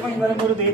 मंगलमूर्ती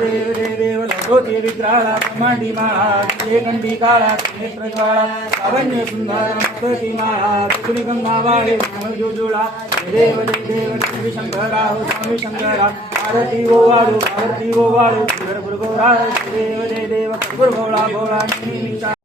देव देव लढोती विग्रहाला ब्रह्मांडी माळा कंठी काळा नेत्र ज्वाळा लावण्य सुंदर मस्तकी माळा तुझी गंगा वाळे जोजुळा देव जय देव श्री शंकरा हो स्वामी शंकरा आरती ओ वाळू आरती ओ वाळू भरपूर गौरा देव जय देव भरपूर गौळा गौळा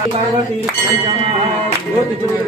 पार्वती ज्योति ज्योति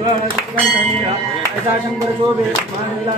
कंठनीरा ऐसा शंकर शोभे मानला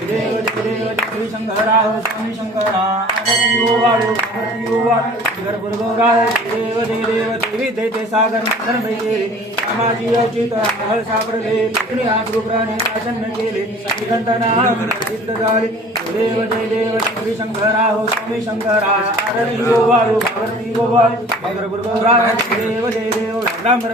देव देव श्री शंकरा हो स्वामी शंकरा आरती ओ वाळू आरती ओ वाळू भरपूर गौरा देव जय देव देवी देते सागर मंथन भैले समाजी औचित हळ सापडले कुणी आग्रुप्राने शासन केले श्रीगंधना सिद्ध झाले देव जय देव श्री शंकरा हो स्वामी शंकरा आरती ओ वाळू आरती ओ वाळू भरपूर गौरा देव जय देव डांबर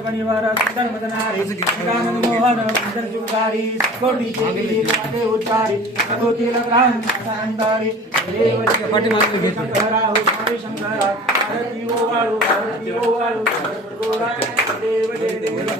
परिवार सुंदर मदनारी राम मोहन मंदर चुकारी कोटी केली गाते उच्चारी भगवती राम सांतारी देव जय शंकरा हो स्वामी शंकरा आरती ओ वाळू भरपूर गौरा देव जय देव